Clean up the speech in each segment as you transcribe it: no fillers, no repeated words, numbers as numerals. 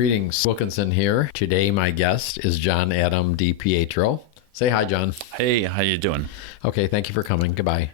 Greetings, Wilkinson here. Today my guest is John Adam Di Pietro. Say hi, John. Hey, how you doing? Okay, thank you for coming. Goodbye.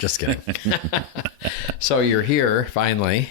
Just kidding. So you're here, finally.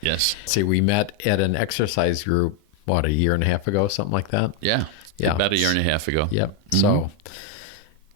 Yes. See, we met at an exercise group, a year and a half ago, something like that? Yeah. About a year and a half ago. Yep. So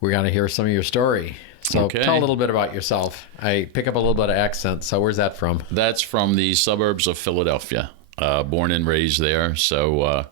we're going to hear some of your story. So tell a little bit about yourself. I pick up a little bit of accent. So where's that from? That's from the suburbs of Philadelphia. Born and raised there. So,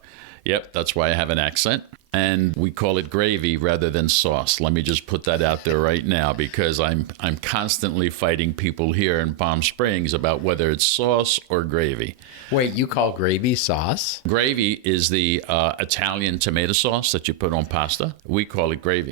that's why I have an accent. And we call it gravy rather than sauce. Let me just put that out there right now because I'm constantly fighting people here in Palm Springs about whether it's sauce or gravy. Wait, you call gravy sauce? Gravy is the Italian tomato sauce that you put on pasta. We call it gravy.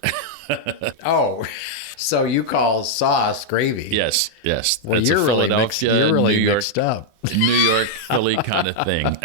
Oh, so you call sauce gravy? Yes. Well, It's you're a really Philadelphia, mixed, you're really New York, mixed up. New York, Philly kind of thing.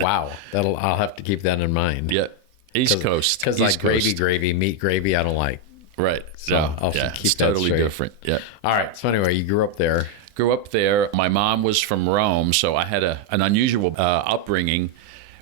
Wow, I'll have to keep that in mind. Yeah. East Coast. Because like gravy, meat gravy, I don't like. Right. So I'll keep it's that totally straight. different. Yeah. All right. So anyway, you grew up there. Grew up there. My mom was from Rome, so I had an unusual upbringing.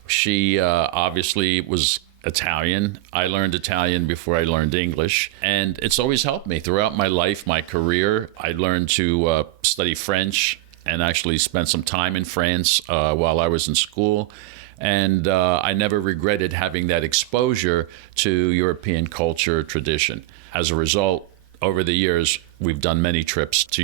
She obviously was Italian. I learned Italian before I learned English, and it's always helped me throughout my life, my career. I learned to study French and actually spent some time in France while I was in school. And I never regretted having that exposure to European culture, tradition. As a result, over the years, we've done many trips to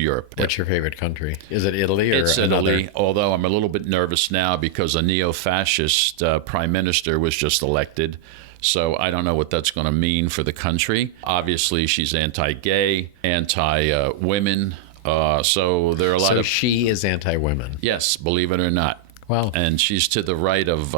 Europe. What's your favorite country? Is it Italy or It's another? Italy, although I'm a little bit nervous now because a neo-fascist prime minister was just elected. So I don't know what that's going to mean for the country. Obviously, she's anti-gay, anti-women. So there are a lot of... she is anti-women. Yes, believe it or not. Wow. And she's to the right of,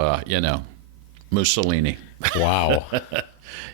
Mussolini. Wow.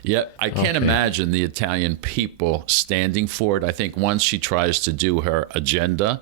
Yep. I can't imagine the Italian people standing for it. I think once she tries to do her agenda,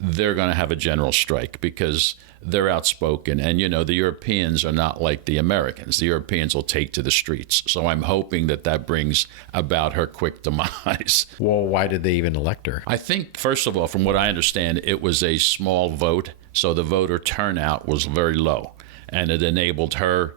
they're going to have a general strike because they're outspoken. And, the Europeans are not like the Americans. The Europeans will take to the streets. So I'm hoping that brings about her quick demise. Well, why did they even elect her? I think, first of all, from what I understand, it was a small vote. So the voter turnout was very low. And it enabled her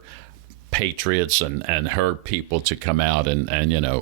patriots and her people to come out and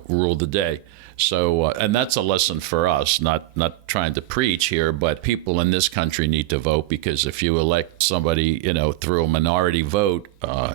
rule the day. So, and that's a lesson for us, not trying to preach here, but people in this country need to vote because if you elect somebody, through a minority vote,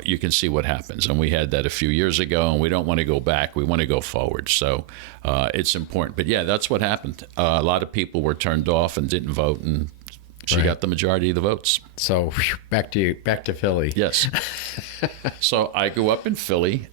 you can see what happens. And we had that a few years ago, and we don't want to go back. We want to go forward. So it's important. But yeah, that's what happened. A lot of people were turned off and didn't vote, and she got the majority of the votes. So back to Philly. Yes. So I grew up in Philly.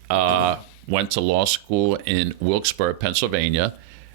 Went to law school in Wilkes-Barre, Pennsylvania.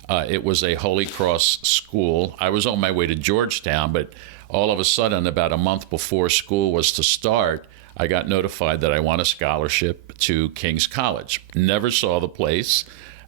It was a Holy Cross school. I was on my way to Georgetown, but all of a sudden, about a month before school was to start, I got notified that I won a scholarship to King's College. Never saw the place,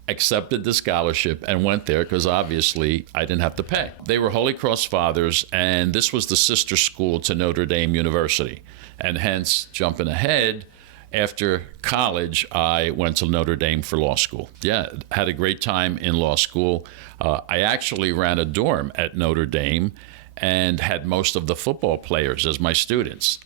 accepted the scholarship, and went there because obviously I didn't have to pay. They were Holy Cross fathers, and this was the sister school to Notre Dame University. And hence, jumping ahead, after college, I went to Notre Dame for law school. Yeah, had a great time in law school. I actually ran a dorm at Notre Dame and had most of the football players as my students.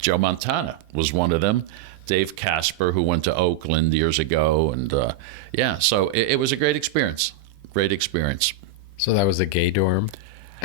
Joe Montana was one of them. Dave Casper, who went to Oakland years ago. And so it was a great experience. Great experience. So that was a gay dorm?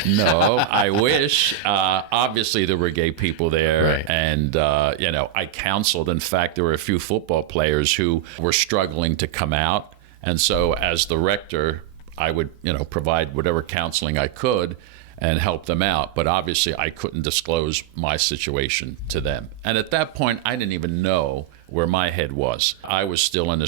No, I wish. Obviously, there were gay people there. Right. And, I counseled. In fact, there were a few football players who were struggling to come out. And so as the rector, I would, provide whatever counseling I could and help them out. But obviously, I couldn't disclose my situation to them. And at that point, I didn't even know where my head was. I was still in a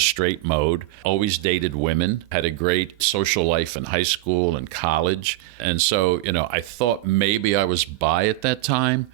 straight mode, always dated women, had a great social life in high school and college. And so, I thought maybe I was bi at that time.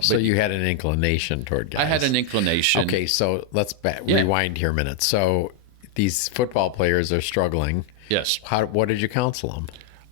So you had an inclination toward guys. I had an inclination. Okay, so let's rewind here a minute. So these football players are struggling. Yes. What did you counsel them?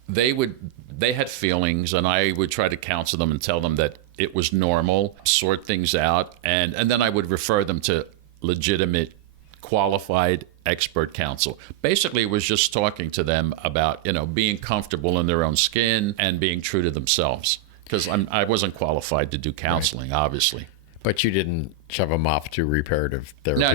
They had feelings, and I would try to counsel them and tell them that it was normal, sort things out, and then I would refer them to legitimate, qualified expert counsel. Basically, it was just talking to them about, being comfortable in their own skin and being true to themselves. Because I wasn't qualified to do counseling, obviously. But you didn't shove them off to reparative therapy?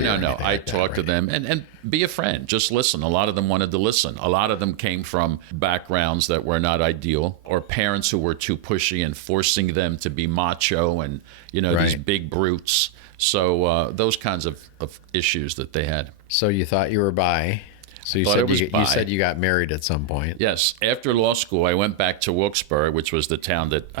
No. I talked to them and be a friend. Just listen. A lot of them wanted to listen. A lot of them came from backgrounds that were not ideal, or parents who were too pushy and forcing them to be macho and, these big brutes. So those kinds of issues that they had. So you thought you were bi. So you said you got married at some point. Yes. After law school, I went back to Wilkes-Barre, which was the town that I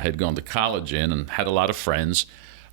had gone to college in and had a lot of friends.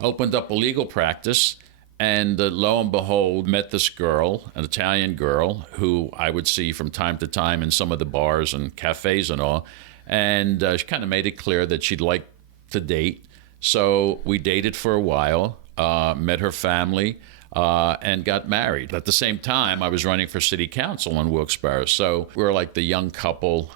Opened up a legal practice, and lo and behold, met this girl, an Italian girl, who I would see from time to time in some of the bars and cafes and all. And she kind of made it clear that she'd like to date. So we dated for a while, met her family, and got married. At the same time, I was running for city council in Wilkes-Barre. So we were like the young couple,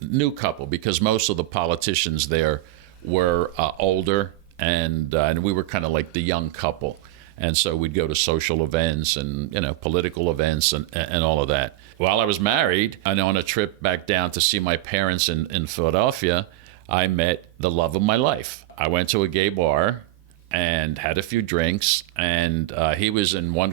new couple, because most of the politicians there were older. And we were kind of like the young couple. And so we'd go to social events and, political events and all of that. While I was married, and on a trip back down to see my parents in Philadelphia, I met the love of my life. I went to a gay bar and had a few drinks, and he was in one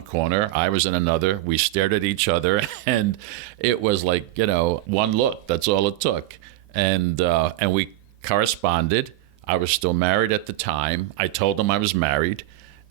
corner, I was in another. We stared at each other, and it was like, one look. That's all it took. And we corresponded. I was still married at the time. I told him I was married,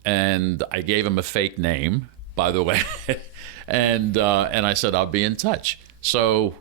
and I gave him a fake name, by the way. and I said, I'll be in touch. So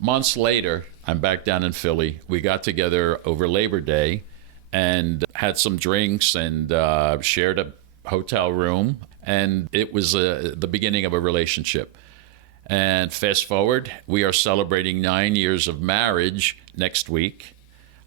months later, I'm back down in Philly. We got together over Labor Day and had some drinks and shared a hotel room. And it was the beginning of a relationship. And fast forward, we are celebrating 9 years of marriage next week.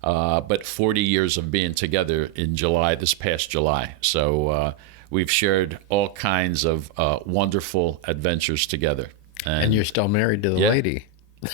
But 40 years of being together in July, this past July. So we've shared all kinds of wonderful adventures together. And you're still married to the lady.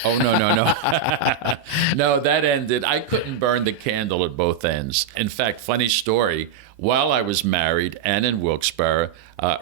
Oh, no. No, that ended. I couldn't burn the candle at both ends. In fact, funny story, while I was married and in Wilkes-Barre,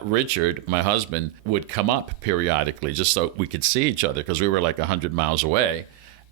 Richard, my husband, would come up periodically just so we could see each other because we were like 100 miles away.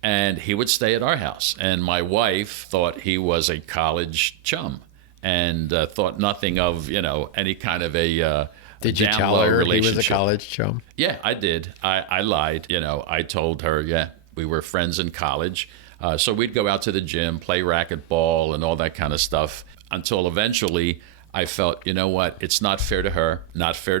And he would stay at our house. And my wife thought he was a college chum and thought nothing of, any kind of a Did you tell her he was a college chum? Yeah, I did. I lied. I told her, we were friends in college. So we'd go out to the gym, play racquetball and all that kind of stuff until eventually I felt, what? It's not fair to her, not fair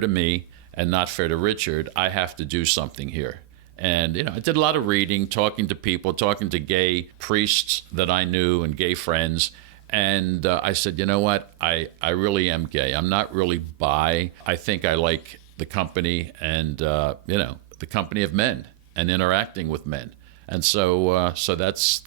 to me, and not fair to Richard. I have to do something here. And, I did a lot of reading, talking to people, talking to gay priests that I knew and gay friends. And I said, you know what? I really am gay. I'm not really bi. I think I like the company and, the company of men and interacting with men. And so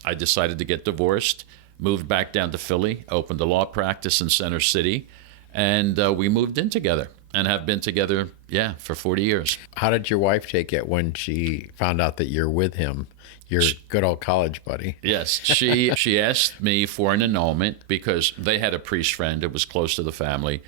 I decided to get divorced, moved back down to Philly, opened a law practice in Center City, and we moved in together. And have been together, for 40 years. How did your wife take it when she found out that you're with him, your good old college buddy? Yes, she asked me for an annulment because they had a priest friend. It was close to the family.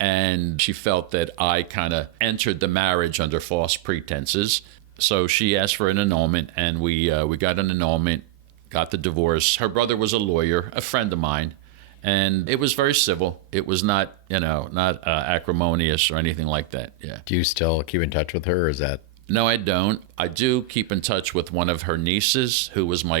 And she felt that I kind of entered the marriage under false pretenses. So she asked for an annulment, and we got an annulment, got the divorce. Her brother was a lawyer, a friend of mine. And it was very civil. It was not, not acrimonious or anything like that. Yeah. Do you still keep in touch with her, or is that? No, I don't. I do keep in touch with one of her nieces, who was my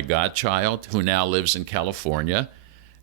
godchild, who now lives in California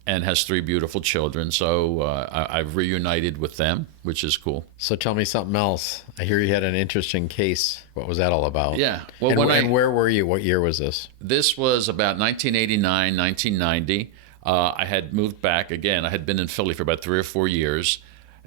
and has 3 beautiful children. So I've reunited with them, which is cool. So tell me something else. I hear you had an interesting case. What was that all about? Yeah. Well, and where were you? What year was this? This was about 1989, 1990. I had moved back again. I had been in Philly for about 3 or 4 years.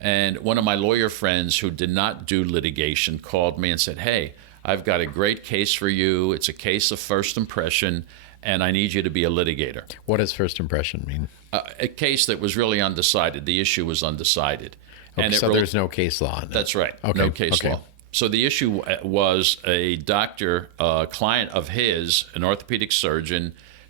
And one of my lawyer friends who did not do litigation called me and said, hey, I've got a great case for you. It's a case of first impression, and I need you to be a litigator. What does first impression mean? A case that was really undecided. The issue was undecided. Okay, and so there's no case law on that. That's right. Okay, no case law. So the issue was a doctor, a client of his, an orthopedic surgeon,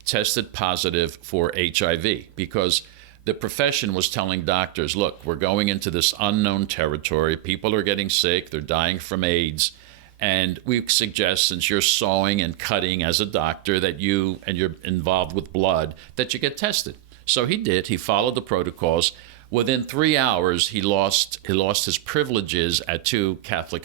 tested positive for HIV because the profession was telling doctors, look, we're going into this unknown territory. People are getting sick. They're dying from AIDS. And we suggest, since you're sewing and cutting as a doctor, that you're involved with blood, that you get tested. So he did. He followed the protocols. Within 3 hours, he lost his privileges at 2 Catholic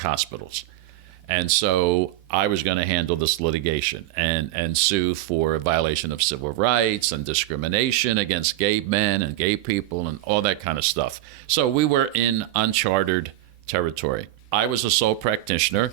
hospitals. And so I was going to handle this litigation and sue for a violation of civil rights and discrimination against gay men and gay people and all that kind of stuff. So we were in uncharted territory. I was a sole practitioner,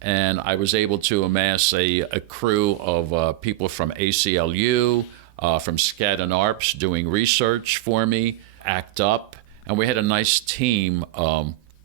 and I was able to amass a crew of people from ACLU, from SCAD and ARPS doing research for me, ACT UP, and we had a nice team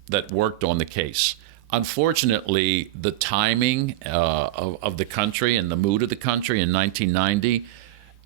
that worked on the case. Unfortunately, the timing of the country and the mood of the country in 1990,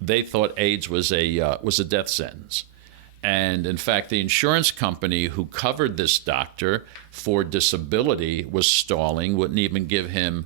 they thought AIDS was a death sentence. And in fact, the insurance company who covered this doctor for disability was stalling, wouldn't even give him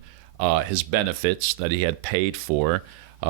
his benefits that he had paid for.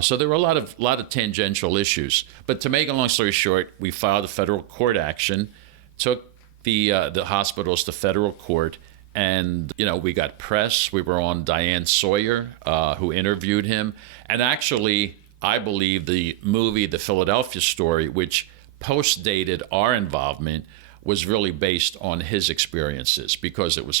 So there were a lot of tangential issues. But to make a long story short, we filed a federal court action, took the hospitals to federal court, and we got press. We were on Diane Sawyer, who interviewed him, and actually, I believe the movie The Philadelphia Story, which post-dated our involvement, was really based on his experiences, because it was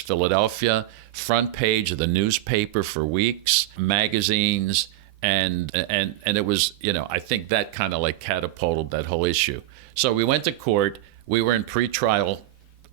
Philadelphia, front page of the newspaper for weeks, magazines, and it was, I think that kind of like catapulted that whole issue. So we went to court. We were in pretrial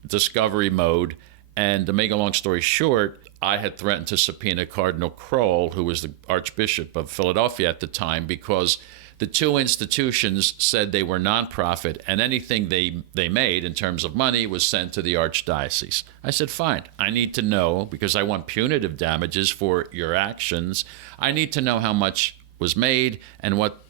discovery mode, and to make a long story short, I had threatened to subpoena Cardinal Kroll, who was the Archbishop of Philadelphia at the time, because the 2 institutions said they were nonprofit, and anything they made in terms of money was sent to the Archdiocese. I said, fine, I need to know, because I want punitive damages for your actions. I need to know how much was made and what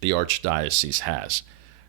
the Archdiocese has.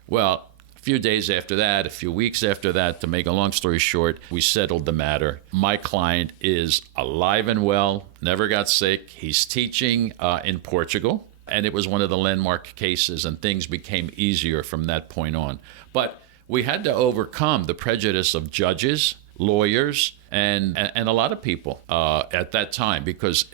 Well, a few days after that, a few weeks after that, to make a long story short, we settled the matter. My client is alive and well, never got sick. He's teaching in Portugal. And it was one of the landmark cases, and things became easier from that point on. But we had to overcome the prejudice of judges, lawyers, and a lot of people at that time, because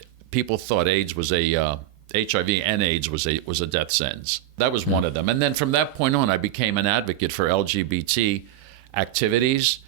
people thought AIDS was HIV and AIDS was a death sentence. That was one of them. And then from that point on, I became an advocate for LGBT activities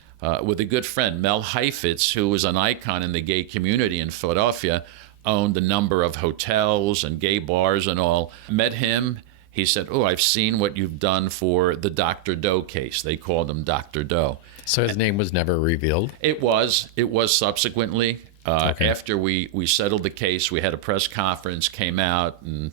with a good friend, Mel Heifetz, who was an icon in the gay community in Philadelphia, owned a number of hotels and gay bars and all. Met him. He said, oh, I've seen what you've done for the Dr. Doe case. They called him Dr. Doe. So his name was never revealed? It was subsequently. Okay. After we settled the case, we had a press conference, came out, and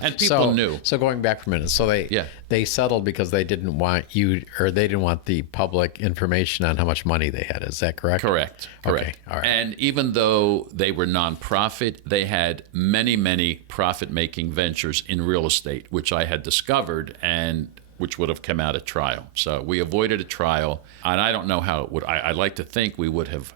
and people knew. So going back for a minute, so they settled because they didn't want you, or they didn't want the public information on how much money they had. Is that correct? Correct. Okay. All right. And even though they were nonprofit, they had many profit-making ventures in real estate, which I had discovered and which would have come out at trial. So we avoided a trial, and I don't know how it would. I'd like to think we would have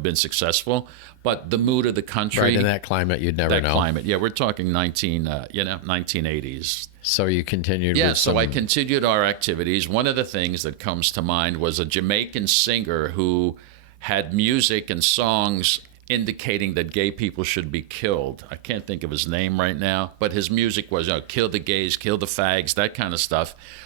been successful, but the mood of the country, right, in that climate, you'd never know. That climate, yeah, we're talking 1980s. So you continued. Yeah, so I continued our activities. One of the things that comes to mind was a Jamaican singer who had music and songs indicating that gay people should be killed. I can't think of his name right now, but his music was, kill the gays, kill the fags, that kind of stuff,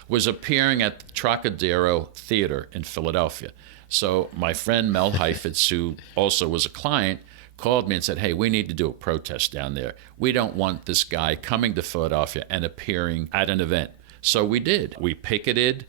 was appearing at the Trocadero Theater in Philadelphia. So my friend Mel Heifetz, who also was a client, called me and said, hey, we need to do a protest down there. We don't want this guy coming to Philadelphia and appearing at an event. So we did. We picketed.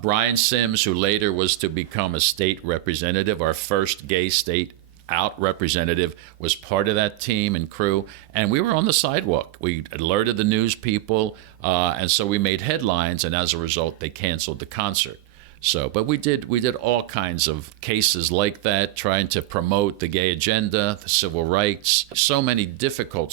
Brian Sims, who later was to become a state representative, our first gay state out representative, was part of that team and crew. And we were on the sidewalk. We alerted the news people. And so we made headlines. And as a result, they canceled the concert. So, but we did all kinds of cases like that, trying to promote the gay agenda, the civil rights, so many difficult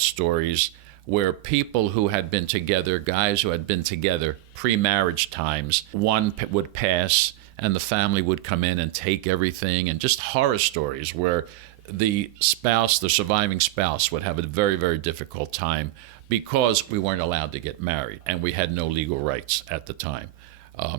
stories where people who had been together, guys who had been together pre-marriage times, one would pass and the family would come in and take everything, and just horror stories where the surviving spouse would have a very, very difficult time because we weren't allowed to get married and we had no legal rights at the time.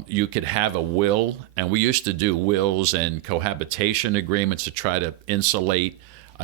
You could have a will, and we used to do wills and cohabitation agreements to try to insulate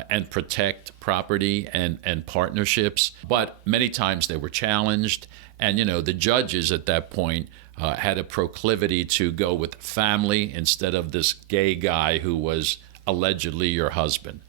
and protect property and partnerships, but many times they were challenged, and the judges at that point had a proclivity to go with family instead of this gay guy who was allegedly your husband.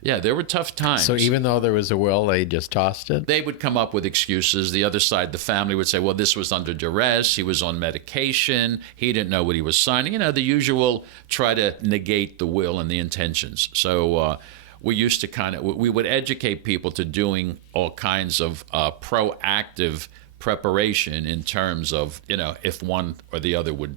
Yeah, there were tough times. So even though there was a will, they just tossed it? They would come up with excuses. The other side, the family would say, well, this was under duress. He was on medication. He didn't know what he was signing. The usual try to negate the will and the intentions. So we used to we would educate people to doing all kinds of proactive preparation in terms of, if one or the other would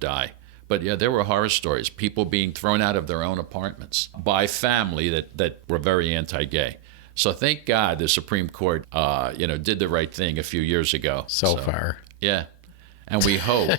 die. But yeah, there were horror stories, people being thrown out of their own apartments by family that were very anti-gay. So thank God the Supreme Court, did the right thing a few years ago. So far. Yeah. And we hope.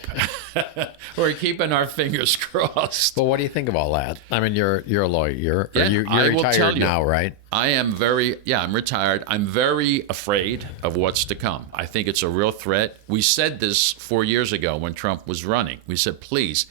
We're keeping our fingers crossed. Well, what do you think of all that? I mean, you're a lawyer. Yeah, you're retired now, right? I am I'm retired. I'm very afraid of what's to come. I think it's a real threat. We said this 4 years ago when Trump was running. We said, please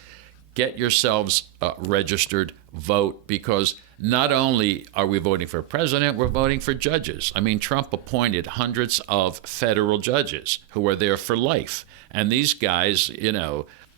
get yourselves registered, vote, because not only are we voting for president, we're voting for judges. I mean, Trump appointed hundreds of federal judges who are there for life. And these guys,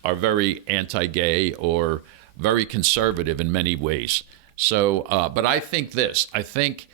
are very anti-gay or very conservative in many ways. So, but I think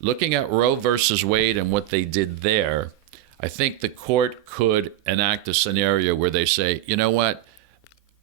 looking at Roe versus Wade and what they did there, I think the court could enact a scenario where they say, you know what,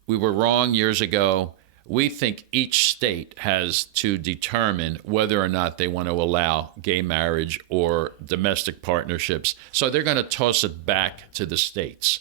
we were wrong years ago. We think each state has to determine whether or not they want to allow gay marriage or domestic partnerships. So they're going to toss it back to the states.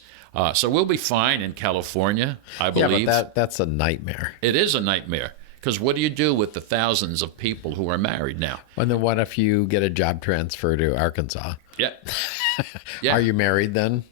So we'll be fine in California, I believe. Yeah, but that's a nightmare. It is a nightmare. Because what do you do with the thousands of people who are married now? And then what if you get a job transfer to Arkansas? Yeah. Yeah. Are you married then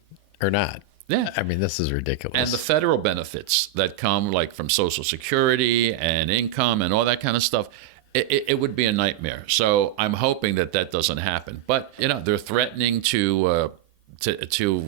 or not? Yeah. I mean, this is ridiculous. And the federal benefits that come like from Social Security and income and all that kind of stuff, it would be a nightmare. So I'm hoping that doesn't happen. But, they're threatening to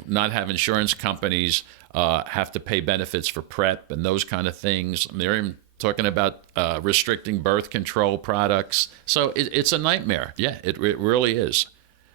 not have insurance companies have to pay benefits for PrEP and those kind of things. They're even talking about restricting birth control products. So it's a nightmare. Yeah, it really is.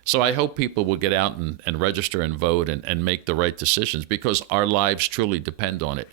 So I hope people will get out and register and vote and make the right decisions because our lives truly depend on it.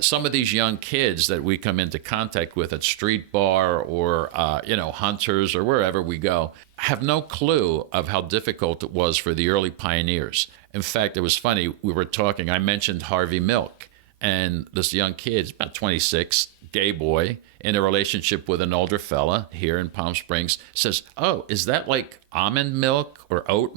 Some of these young kids that we come into contact with at Street Bar or, Hunters or wherever we go have no clue of how difficult it was for the early pioneers. In fact, it was funny. We were talking, I mentioned Harvey Milk, and this young kid, about 26, gay boy, in a relationship with an older fella here in Palm Springs, says, oh, is that like almond milk or oat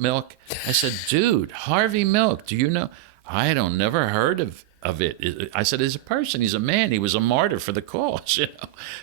milk? I said, dude, Harvey Milk, do you know? I don't never heard of it. I said, he's a person, he's a man, he was a martyr for the cause,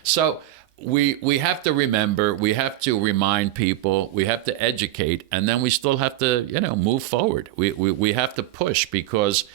So we have to remember, we have to remind people, we have to educate, and then we still have to, move forward. We have to push because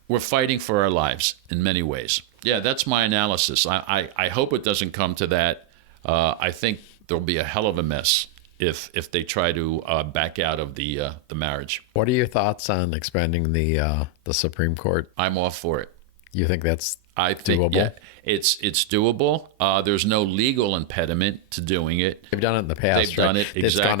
we're fighting for our lives in many ways. Yeah, that's my analysis. I hope it doesn't come to that. I think there'll be a hell of a mess if they try to back out of the marriage. What are your thoughts on expanding the Supreme Court? I'm all for it. You think that's doable? Yeah, it's doable. There's no legal impediment to doing it. They've done it in the past. They've done it, exactly. It's gone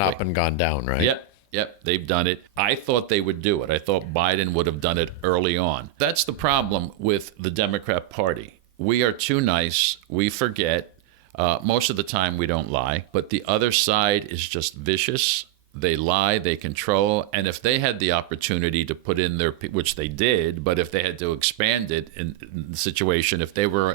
up and gone down, right? Yep, they've done it. I thought they would do it. I thought Biden would have done it early on. That's the problem with the Democrat Party. We are too nice. We forget. Most of the time we don't lie. But the other side is just vicious. They lie, they control. And if they had the opportunity to put in their, which they did, but if they had to expand it in the situation, if they were,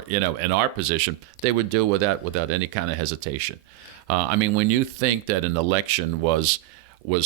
in our position, they would do without any kind of hesitation. I mean, when you think that an election was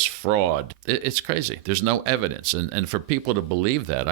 fraud, it's crazy. There's no evidence. And for people to believe that,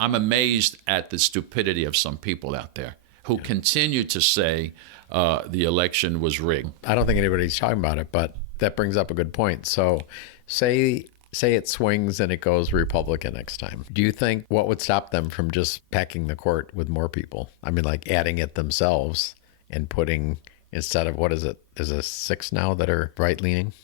I'm amazed at the stupidity of some people out there who continue to say the election was rigged. I don't think anybody's talking about it, but that brings up a good point. So say it swings and it goes Republican next time. Do you think what would stop them from just packing the court with more people? I mean, like adding it themselves and putting, instead of, what is it? Is it 6 now that are right-leaning?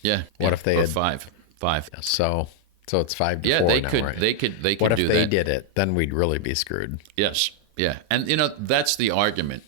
Yeah. What if they had 5? So it's 5 to 4 now, right? They could do that. What if they did it? Then we'd really be screwed. Yes. Yeah. And, that's the argument.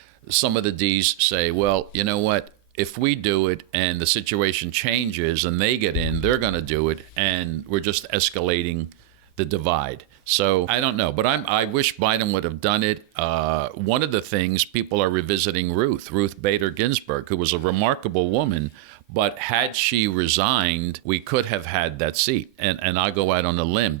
Some of the Ds say, well, you know what? If we do it and the situation changes and they get in, they're going to do it, and we're just escalating the divide. So I don't know, but I wish Biden would have done it. One of the things people are revisiting Ruth Bader Ginsburg, who was a remarkable woman, but had she resigned, we could have had that seat. And I'll go out on a limb.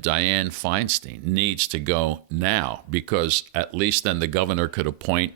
Dianne Feinstein needs to go now, because at least then the governor could appoint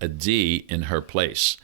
a D in her place.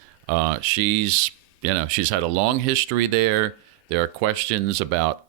She's had a long history there. There are questions about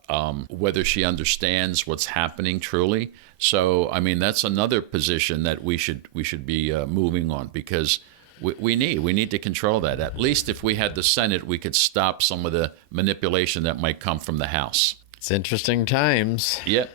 whether she understands what's happening truly. So, I mean, that's another position that we should be moving on, because we need to control that. At least if we had the Senate, we could stop some of the manipulation that might come from the House. It's interesting times. Yep.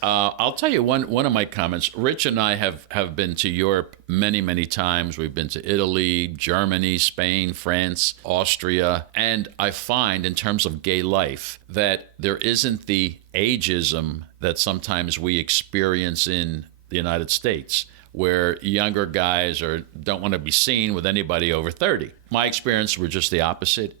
I'll tell you one of my comments. Rich and I have been to Europe many, many times. We've been to Italy, Germany, Spain, France, Austria. And I find, in terms of gay life, that there isn't the ageism that sometimes we experience in the United States, where younger guys don't want to be seen with anybody over 30. My experience were just the opposite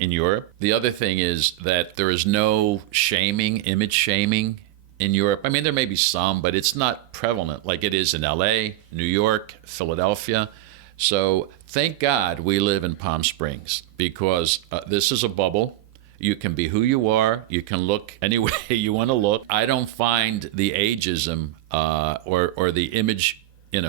in Europe. The other thing is that there is no shaming, image shaming in Europe. I mean, there may be some, but it's not prevalent like it is in LA, New York, Philadelphia. So thank God we live in Palm Springs, because this is a bubble. You can be who you are. You can look any way you want to look. I don't find the ageism or the image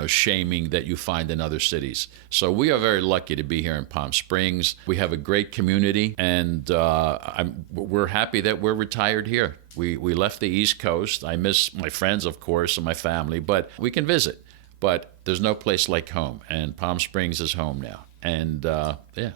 shaming that you find in other cities. So we are very lucky to be here in Palm Springs. We have a great community, and we're happy that we're retired here. We left the East Coast. I miss my friends, of course, and my family, but we can visit. But there's no place like home, and Palm Springs is home now. And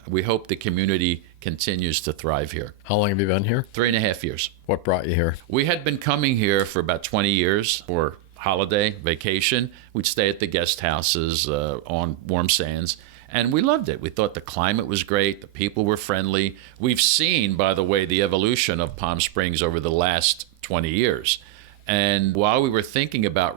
we hope the community continues to thrive here. How long have you been here? 3.5 years. What brought you here? We had been coming here for about 20 years for holiday, vacation. We'd stay at the guest houses on Warm Sands, and we loved it. We thought the climate was great. The people were friendly. We've seen, by the way, the evolution of Palm Springs over the last 20 years. And while we were thinking about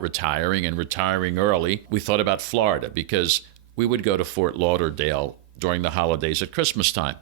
retiring and retiring early, we thought about Florida, because we would go to Fort Lauderdale during the holidays at Christmas time.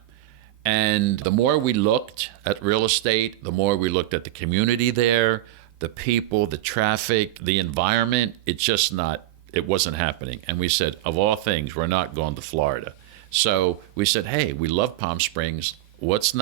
And the more we looked at real estate, the more we looked at the community there, the people, the traffic, the environment, it wasn't happening. And we said, of all things, we're not going to Florida. So we said, hey, we love Palm Springs. What's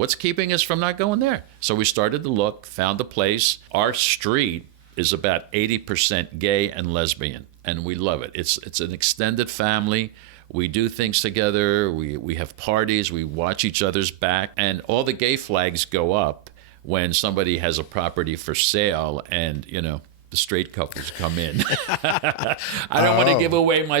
keeping us from not going there? So we started to look, found a place. Our street is about 80% gay and lesbian, and we love it. It's an extended family. We do things together. We have parties. We watch each other's back, and all the gay flags go up when somebody has a property for sale, and the straight couples come in. I don't want to give away my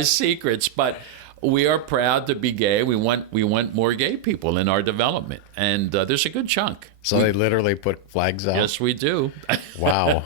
secrets, but we are proud to be gay. We want more gay people in our development, and there's a good chunk. So they literally put flags out? Yes, we do. Wow.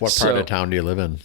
What part of town do you live in?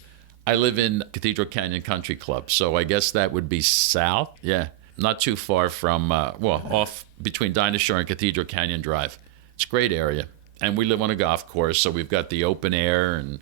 I live in Cathedral Canyon Country Club, so I guess that would be south. Yeah, not too far from, off between Dinosaur and Cathedral Canyon Drive. It's a great area. And we live on a golf course, so we've got the open air, and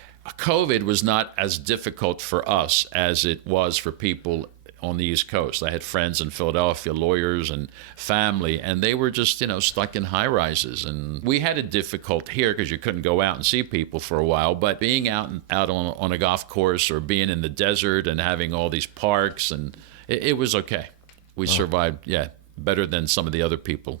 COVID was not as difficult for us as it was for people on the East Coast. I had friends in Philadelphia, lawyers and family, and they were just, stuck in high rises. And we had it difficult here because you couldn't go out and see people for a while. But being out on a golf course, or being in the desert and having all these parks, and it was okay. We survived, better than some of the other people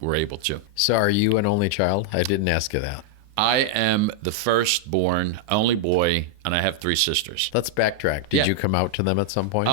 were able to. So are you an only child? I didn't ask you that. I am the firstborn, only boy, and I have 3 sisters. Let's backtrack. Did you come out to them at some point?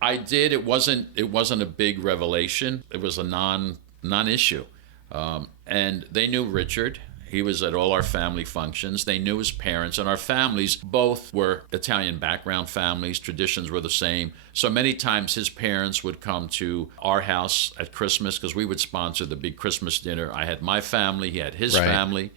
I did. It wasn't a big revelation. It was a non-issue. And they knew Richard. He was at all our family functions. They knew his parents, and our families both were Italian background families. Traditions were the same. So many times his parents would come to our house at Christmas, because we would sponsor the big Christmas dinner. I had my family, he had his family.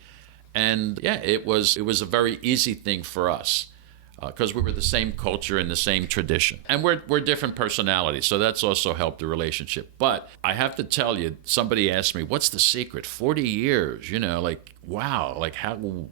And it was a very easy thing for us, because we were the same culture and the same tradition. And we're different personalities, so that's also helped the relationship. But I have to tell you, somebody asked me, what's the secret? 40 years, wow,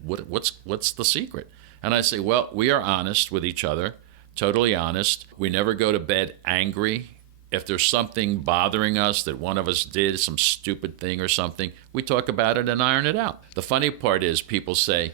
what's the secret? And I say, well, we are honest with each other, totally honest. We never go to bed angry. If there's something bothering us that one of us did, some stupid thing or something, we talk about it and iron it out. The funny part is people say,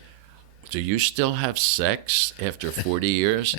do you still have sex after 40 years?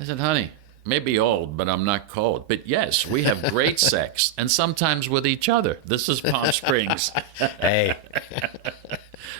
I said, honey, maybe old, but I'm not cold. But yes, we have great sex, and sometimes with each other. This is Palm Springs. Hey.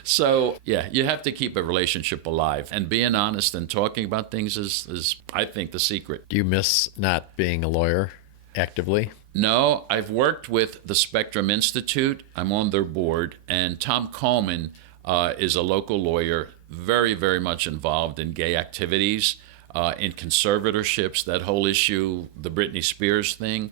So, yeah, you have to keep a relationship alive. And being honest and talking about things is, I think, the secret. Do you miss not being a lawyer actively? No, I've worked with the Spectrum Institute. I'm on their board. And Tom Coleman is a local lawyer, very, very much involved in gay activities, in conservatorships, that whole issue, the Britney Spears thing.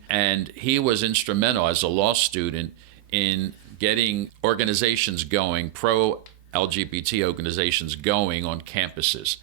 And he was instrumental as a law student in getting organizations going, pro-LGBT organizations going on campuses.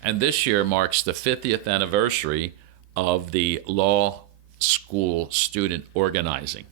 And this year marks the 50th anniversary of the law school student organizing.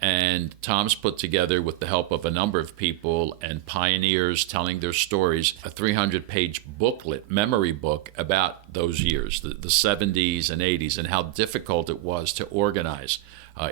And Tom's put together, with the help of a number of people and pioneers telling their stories, a 300-page booklet, memory book about those years, the 70s and 80s, and how difficult it was to organize.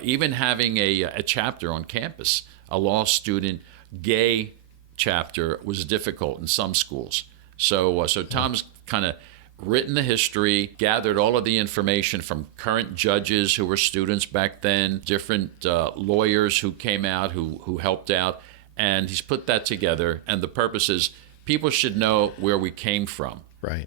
Even having a chapter on campus, a law student gay chapter, was difficult in some schools. So Tom's kind of written the history, gathered all of the information from current judges who were students back then, different lawyers who came out, who helped out, and he's put that together. And the purpose is people should know where we came from. Right.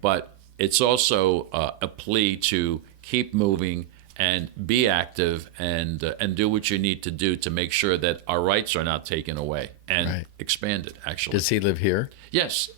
But it's also a plea to keep moving and be active and do what you need to do to make sure that our rights are not taken away and expanded, actually. Does he live here? Yes.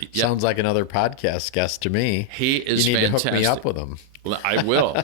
Yep. Sounds like another podcast guest to me. He is You need fantastic. to hook me up with him. I will.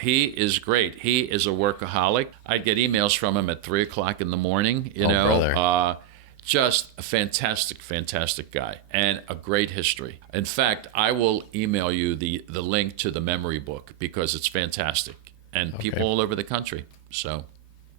He is great. He is a workaholic. I get emails from him at 3 o'clock in the morning. Brother. Just a fantastic, fantastic guy and a great history. In fact, I will email you the link to the memory book because it's fantastic, and people all over the country. So,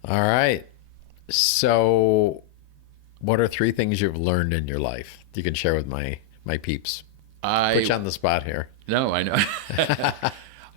all right. So, what are 3 things you've learned in your life you can share with my peeps? Put you on the spot here. No, I know.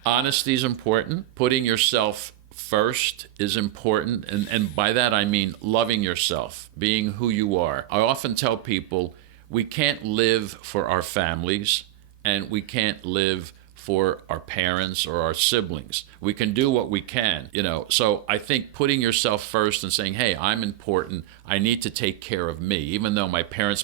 Honesty is important. Putting yourself first is important. And by that, I mean loving yourself, being who you are. I often tell people we can't live for our families and we can't live for our parents or our siblings. We can do what we can, So I think putting yourself first and saying, hey, I'm important. I need to take care of me. Even though my parents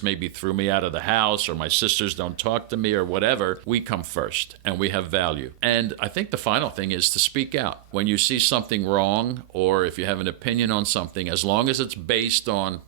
maybe threw me out of the house or my sisters don't talk to me or whatever, we come first and we have value. And I think the final thing is to speak out. When you see something wrong or if you have an opinion on something, as long as it's based on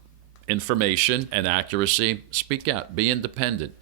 information and accuracy, speak out. Be independent,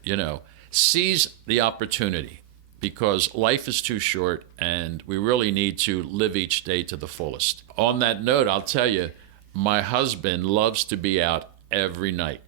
Seize the opportunity. Because life is too short and we really need to live each day to the fullest. On that note, I'll tell you, my husband loves to be out every night.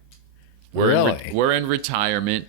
We're in retirement,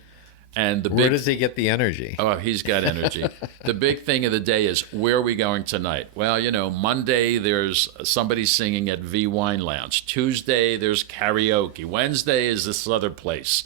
and where does he get the energy? Oh, he's got energy. The big thing of the day is, where are we going tonight? Well, Monday there's somebody singing at V Wine Lounge. Tuesday there's karaoke. Wednesday is this other place.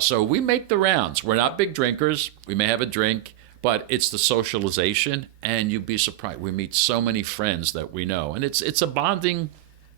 So we make the rounds. We're not big drinkers. We may have a drink, but it's the socialization, and you'd be surprised. We meet so many friends that we know, and it's a bonding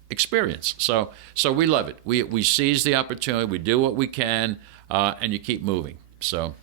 experience. So we love it. We seize the opportunity. We do what we can, and you keep moving. So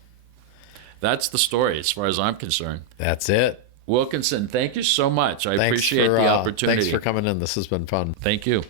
that's the story as far as I'm concerned. That's it. Wilkinson, thank you so much. I appreciate the opportunity. Thanks for coming in. This has been fun. Thank you.